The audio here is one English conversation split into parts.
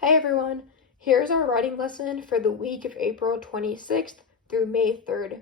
Hey everyone, here's our writing lesson for the week of April 26th through May 3rd.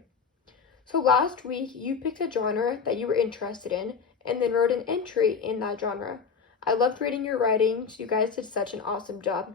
So last week you picked a genre that you were interested in and then wrote an entry in that genre. I loved reading your writings, you guys did such an awesome job.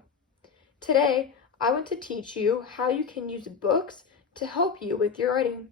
Today, I want to teach you how you can use books to help you with your writing.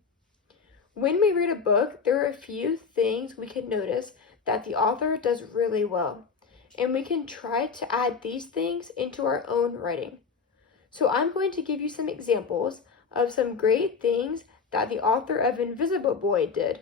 When we read a book, there are a few things we can notice that the author does really well, and we can try to add these things into our own writing. So I'm going to give you some examples of some great things that the author of Invisible Boy did.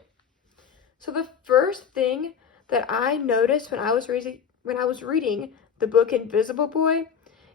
So the first thing that I noticed when I was reading the book Invisible Boy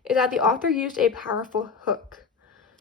is that the author used a powerful hook.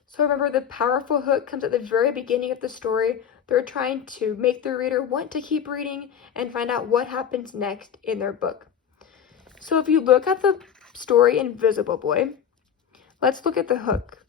So remember, the powerful hook comes at the very beginning of the story. They're trying to make the reader want to keep reading and find out what happens next in their book. So if you look at the story Invisible Boy, let's look at the hook.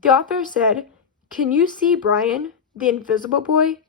The author said, "Can you see Brian, the invisible boy?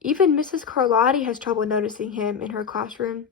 Even Mrs. Carlotti has trouble noticing him in her classroom.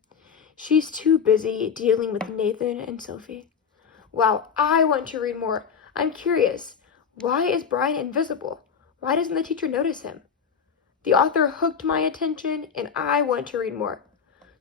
She's too busy dealing with Nathan and Sophie." Wow, I want to read more. I'm curious. Why is Brian invisible? Why doesn't the teacher notice him? The author hooked my attention and I want to read more.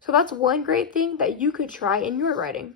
So that's one great thing that you could try in your writing.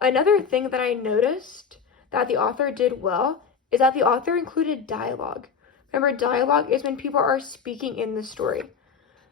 Another thing that I noticed that the author did well is that the author included dialogue. Remember, dialogue is when people are speaking in the story.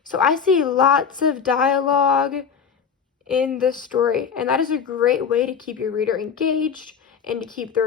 So I see lots of dialogue in this story, and that is a great way to keep your reader engaged and to keep their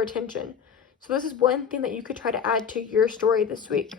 attention. So this is one thing that you could try to add to your story this week.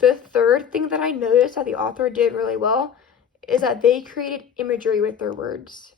The third thing that I noticed that the author did really well is that they created imagery with their words.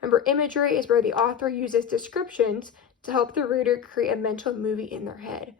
Remember, imagery is where the author uses descriptions to help the reader create a mental movie in their head.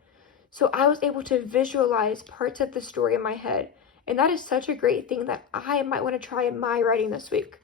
So I was able to visualize parts of the story in my head, and that is such a great thing that I might want to try in my writing this week.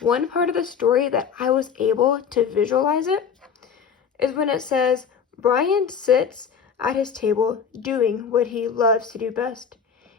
One part of the story that I was able to visualize it is when it says, Brian sits at his table doing what he loves to do best.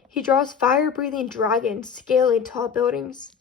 He draws fire-breathing dragons scaling tall buildings,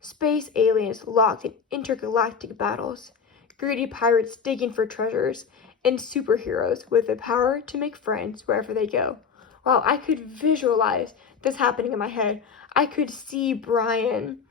space aliens locked in intergalactic battles, greedy pirates digging for treasures, and superheroes with the power to make friends wherever they go. Wow, I could visualize this happening in my head. I could see Brian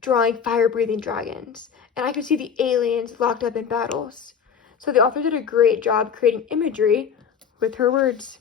drawing fire-breathing dragons, and I could see the aliens locked up in battles. So the author did a great job creating imagery with her words.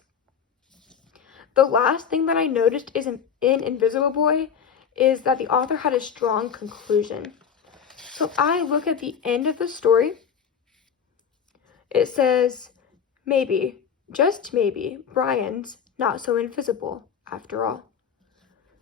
The last thing that I noticed is in Invisible Boy is that the author had a strong conclusion. So if I look at the end of the story, it says, maybe, just maybe, Brian's not so invisible after all.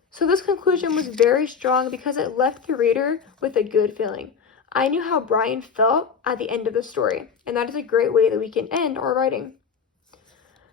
So this conclusion was very strong because it left the reader with a good feeling. I knew how Brian felt at the end of the story, and that is a great way that we can end our writing.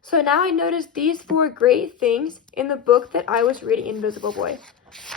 So now I noticed these 4 great things in the book that I was reading, Invisible Boy.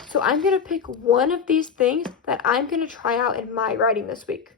So I'm going to pick one of these things that I'm going to try out in my writing this week.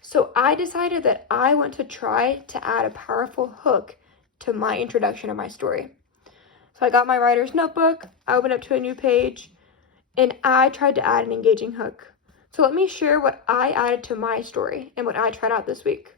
So I decided that I want to try to add a powerful hook to my introduction of my story. So I got my writer's notebook, I opened up to a new page, and I tried to add an engaging hook. So let me share what I added to my story and what I tried out this week.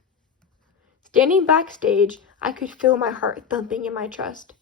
Standing backstage, I could feel my heart thumping in my chest.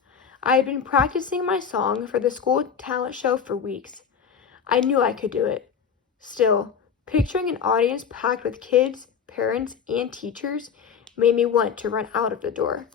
I had been practicing my song for the school talent show for weeks. I knew I could do it. Still, picturing an audience packed with kids, parents, and teachers made me want to run out of the door.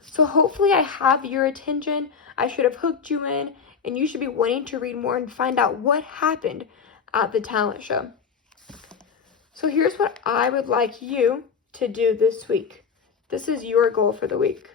So hopefully I have your attention. I should have hooked you in, and you should be wanting to read more and find out what happened at the talent show. So here's what I would like you to do this week. This is your goal for the week.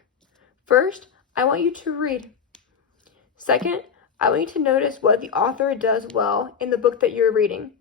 First, I want you to read. Second, I want you to notice what the author does well in the book that you're reading.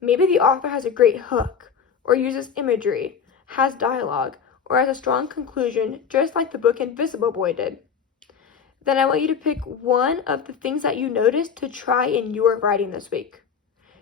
Maybe the author has a great hook, or uses imagery, has dialogue, or has a strong conclusion, just like the book Invisible Boy did. Then I want you to pick one of the things that you noticed to try in your writing this week.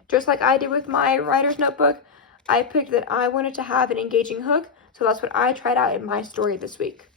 Just like I did with my writer's notebook, I picked that I wanted to have an engaging hook, so that's what I tried out in my story this week.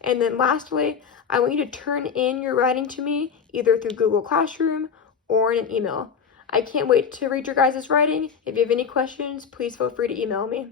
And then lastly, I want you to turn in your writing to me either through Google Classroom or in an email. I can't wait to read your guys' writing. If you have any questions, please feel free to email me.